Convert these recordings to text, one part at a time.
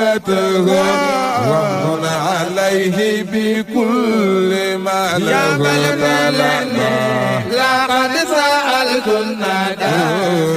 حاجته وامن عليه بكل ما له لقد سألت الندى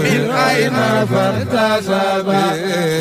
من أين فارتسب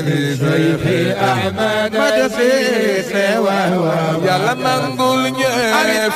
لشيخ أحمد مدسيس وهو يلا منقول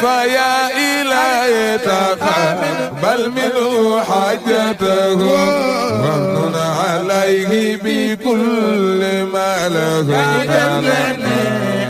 فيا إلهي تقبل منه حاجته وامن عليه بكل ما له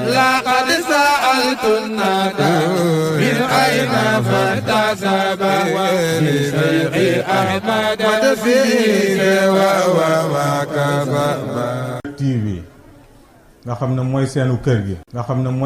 لقد سألت الندى من أين فارتسب لشيخ أحمد مدسيس وهو TV nga xam ne mooy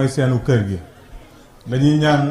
seenu kër gi dañuy ñaan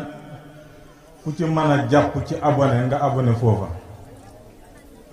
ku ci mën a jàpp ci abonné nga abonné foofa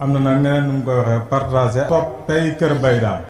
am na nag neneen nu mu koy waxee partagé toppay Kër Mbaye Dame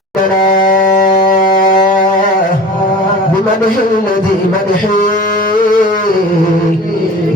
بمدح الذي مدحي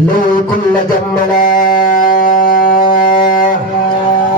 له كل جملا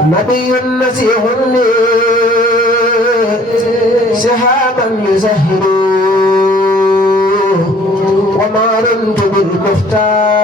نبي نسيح لي سحابا يزهر وما رمت بالمختار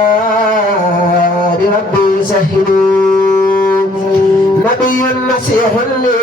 ربي يسهر نبي نسيح لي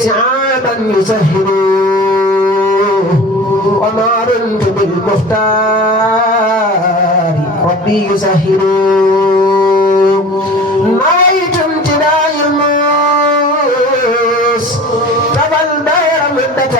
سحابا يزهر وما رمت بالمختار ربي يسهر نويت امتداء الموس تبى البير مدة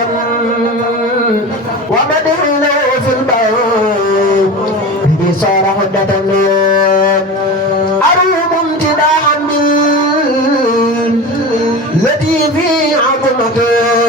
ومدحنا في البير به صار هدة أروم امتداء التي في عظمته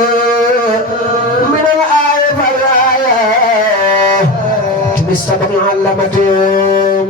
بالسبب علمتهم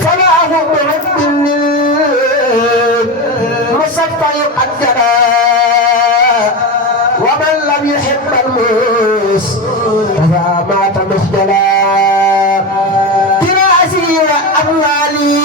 فلا هم محب مصفى يقدر ومن لم يحب الموس فمات مخجلا دراسي وأموالي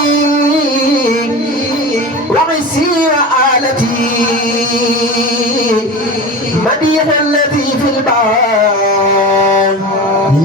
وغسي وآلتي مديح الذي في البار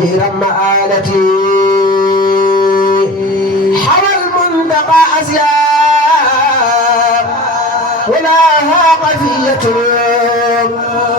يرم آلتي حوى المنتقى أسياب ولاها قفية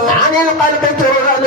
عن القلب ترن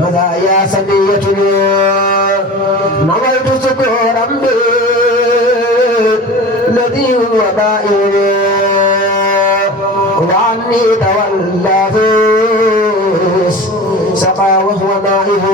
مزايا سنية نظرت سكورا الذي هو بائر وعني تولى سقى وهو نائه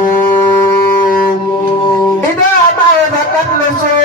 إذا ما ذكت نفسه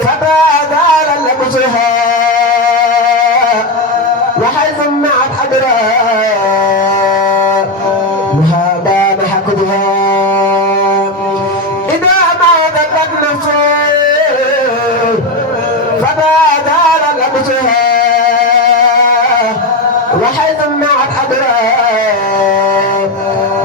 فتاذال لبسها وحيث معت أدراء مهابان حقدها إذا ما ذكت نفسه فتاذال لبسها وحيث معت أدراء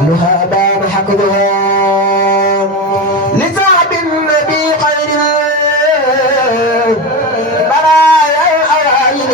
مهابان حقدها لصاحب النبي خير برايا الأوائل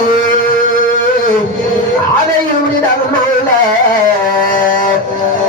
عليهم ندى المولى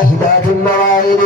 هداة النوائل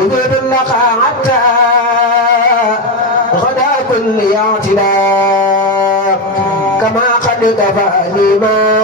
وجود اللقاء حتى غدا كل اعتداء كما قد كفاني ما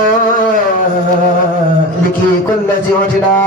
لكي كل ذي اعتداء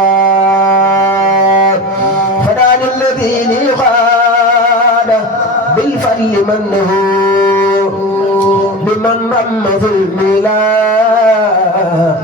فدان الذي لي قاد بالفضل منه بمن رم ظلمي لا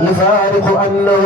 يفارق أنه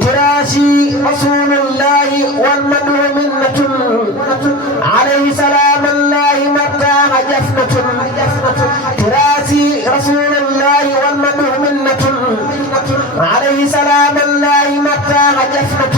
تراشي رسول الله والمدعو منة عليه سلام الله مرتاح جفنة تراشي رسول الله والمدعو منة عليه سلام الله مرتاح جفنة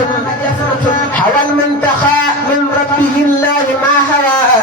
حوى المنتخى من ربه الله ما هوى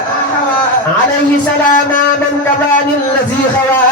عليه سلام من كفاني الذي خوى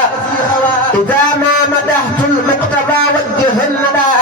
إذا ما مدحت المقتبى وجه الندى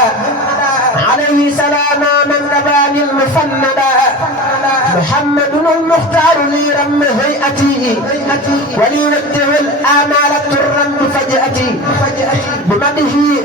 عليه سلام من كفاني المفندى محمد المختار لي رم هيئتي وليوجه الآمال ترا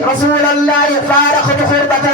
رسول الله فارقت خربة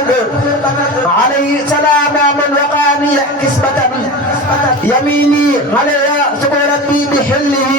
عليه سلام من وقاني كسبة يميني عليها سكر ربي بحله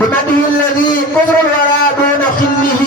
بمده الذي كثر الورى دون خله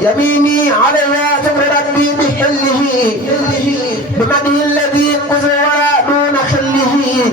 يميني عليها سكر ربي بحله بمده الذي كثر الورى دون خله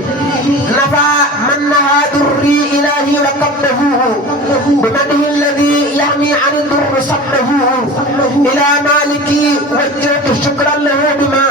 نفى منها دري إلهي وقبله بمده الذي يحمي عن الضر صبه إلى مالكي وجهت شكرا له بما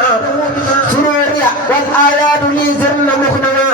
سروري والآيات لي زرن مغنما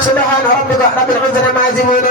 سبحان ربك رب العزة ما يصفون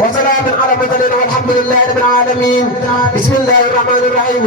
وسلام على المرسلين والحمد لله رب العالمين بسم الله الرحمن الرحيم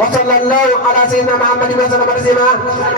وصلى الله على سيدنا محمد وسلم تسليما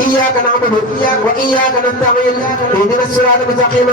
إياك نعبد وإياك نستعين اهدنا الصراط المستقيم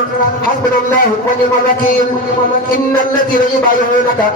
حسبنا الله ونعم الوكيل إن الذين يبايعونك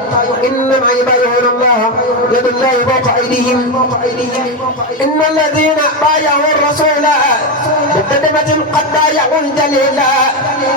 إنما يبايعون الله يد الله فوق أيديهم إن الذين بايعوا الرسول بكلمة قد بايعوا الجليل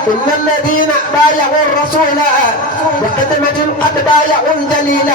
إن الذين بايعوا الرسول بكلمة قد بايعوا الجليل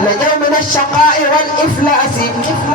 نجوا من الشقاء والإفلاس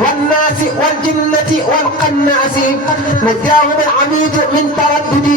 والناس والجنة والقناس نجاهم العميد من تردد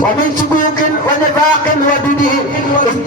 ومن شكوك ونفاق ودد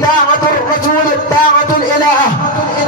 طاعة الرسول طاعة الإله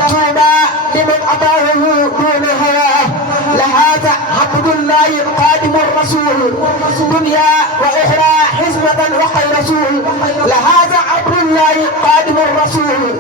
توبى لمن أطاعه دون هواه لهذا عبد الله قادم الرسول دنيا وأخرى حزمة وخير رسول لهذا عبد الله قادم الرسول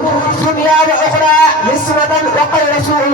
دنيا وأخرى حزمة وخير رسول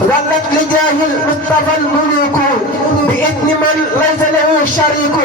ولت لجاه المصطفى الملوك بإذن من ليس له شريك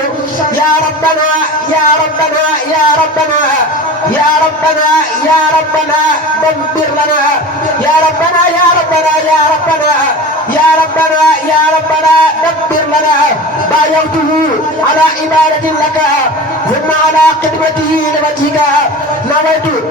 يا ربنا يا ربنا يا ربنا يا ربنا يا ربنا دبر لنا يا ربنا يا ربنا يا ربنا يا ربنا يا ربنا دبر لنا بايعته على عبادة لك ثم على خدمته لوجهك نويت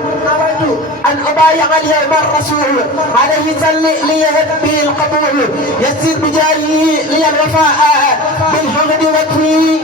أن أبايع اليوم الرسول عليه صل ليهب به القبول يسر بجاهه لي الوفاء بالحمد وكفي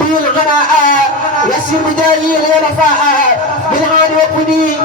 به الغناء يسر بجاهه لي الوفاء بالحمد وكفي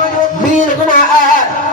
به الغناء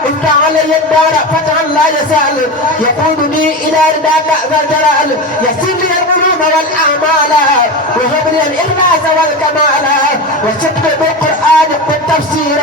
افتح علي الدار فتحا لا يسأل يقودني إلى رداك ذا الجلال يسر لي القلوب والأعمال وهب لي الإخلاص والكمال وشد بالقرآن والتفسير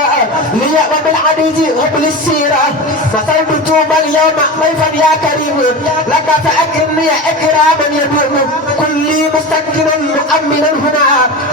لي وبالحديث هب لي السيرة فصلت توبا اليوم ضيفا يا كريم لك فأكرمني إكراما يدوم كلي مستكنا مؤمنا هنا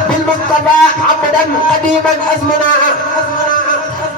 بالمصطفى عبدا قديما أزمنا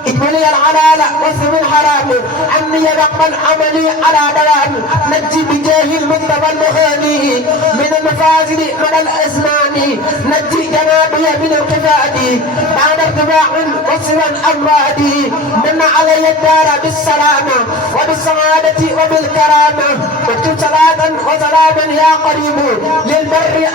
اجملي الحلال واسم الحرام عني رقم عملي على دوام نجي بجاه المصطفى المغني من المفاسد من الاسنان نجي جنابي من القفاد بعد ارتفاع وصلا امرادي من علي الدار بالسلامه وبالسعاده وبالكرامه اكتب صلاه وسلاما يا قريب للبر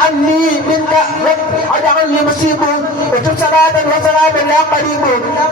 عني منك واجعلني مصيب اكتب صلاه وسلاما يا قريب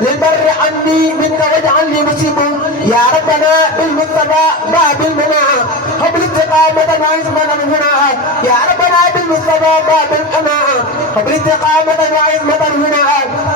للبر عني منك واجعلني مصيب يا ربنا بالمصطفى باب المنى قبل استقامة وعزمة هنا يا ربنا بالمصطفى باب الأمى قبل استقامة وعزمة هنا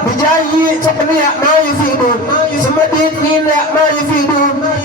بجاهي سقني ما يفيد ثم ديتني ما يفيد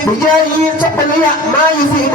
بجاهي سقني ما يفيد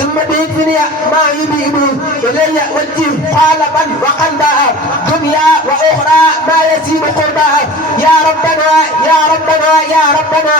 ثم ديتني ما يفيد إلي وجه قالبا وقلبا دنيا وأخرى ما يزيد قربا يا ربنا يا ربنا يا ربنا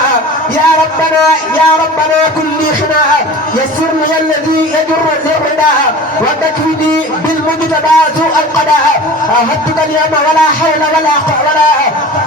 يا ربنا يا ربنا كل خناء يسر لي الذي يجر للرداء وتكفيني بالمجتبى سوء القضاء عهدتك اليوم ولا حول ولا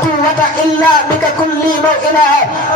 قوة إلا بك كل موئلا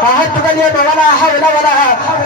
عهدتك اليوم ولا حول ولا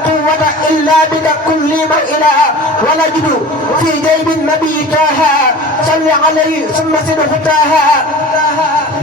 قوة إلا بك كل موئلا ولجد في جيب النبي تاها صل عليه ثم سن فتاها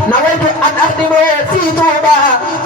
نويت أن أخدم في توبة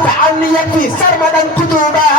فعني يكفي سرمدا كتوبا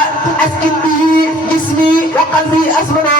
أسكن به جسمي وقلبي أسمنا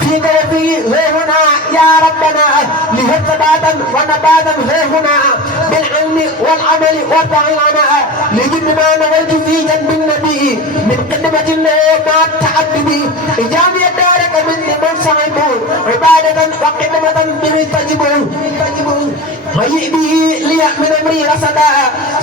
في قلبي هنا يا ربنا لهب ثباتا ونباتا هنا بالعلم والعمل والطعام لجد ما نويت في جنب النبي من قدمة الله مع التعبد إجابي دارك من صعبوا عبادة وقدمة به تجبوا هيئ به لي من أمري رصدا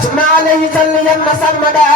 ثم عليه سليا سرمدا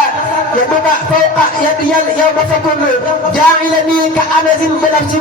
يدك فوق يدي اليوم فكن جاعلني كأنز بنفس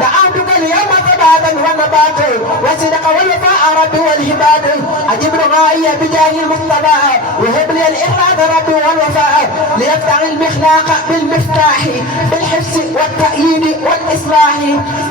دعوتك اليوم ثباتا ونبات وصدق والوفاء ربي والهباد أجب رغائي بجاه المصطفى وهب لي الإخلاص ربي والوفاء ليفتح المخلاق بالمفتاح بالحفظ والتأييد والإصلاح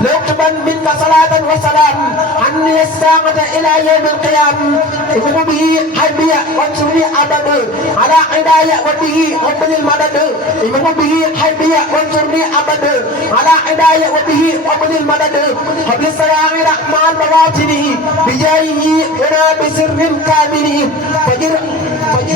لأكتبا منك صلاة وسلام عني الساعة إلى يوم القيام إذن به حبي وانصرني أبدا على عداية وبه رب المدد إذن به حبي وانصرني أبدا على عداية وبه رب المدد قبل السراغر مع المواطن بجاهه هنا بسر كامل فجر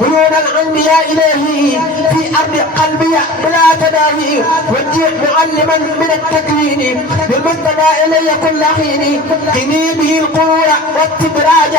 بيون الأنبياء إلهي في أرض قلبي بلا تداهي وجه معلما من التكوين بالمصطفى إلي كل حين قني به القرور والتدراج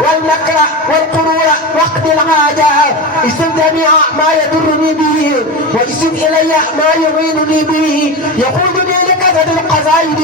والنكر والقرور وقت الحاجة اسم جميع ما يضرني به واسم إلي ما يعينني به يقودني لكثرة القصائد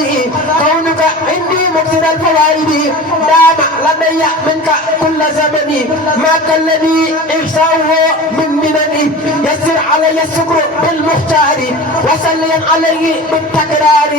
كونك عندي مقصد الفوائد دام لدي منك كل زمن ما كالذي إحساؤه من منني يسر علي الشكر بالمختار وسليا عليه بالتكرار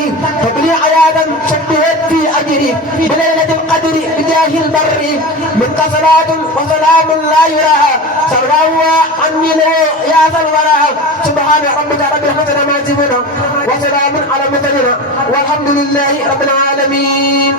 فبلي عيادا شبهت في أجري بليلة القدر بجاه البر منك صلاة وسلام لا يرى سروا عني له يا ذا الورى سبحان ربك رب العزة عما يصفون وسلام على المرسلين والحمد لله رب العالمين.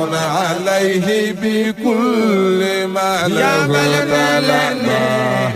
ومن عليه بكل ما له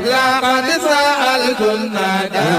لقد سألت الندى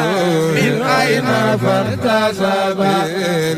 من أين فارتسب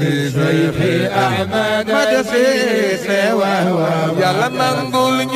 لشيخ أحمد مدسيس وهو يلا نقول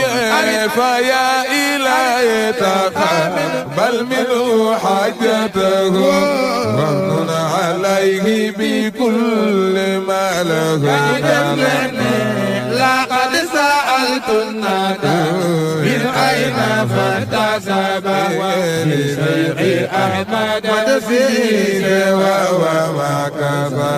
فيا إلهي تقبل منه حاجته ومن عليه بكل ما له لقد سألت الندى من أين فارتسب لشيخ أحمد مدسيس وهو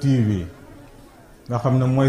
TV nga xam ne mooy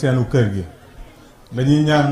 seenu kër gi dañuy ñaan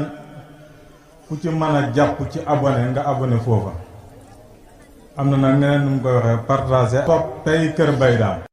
ku ci mën a jàpp ci abonné nga abonné foofa am na nag neneen nu mu koy waxee partager topp tey Kër Mbaye Dame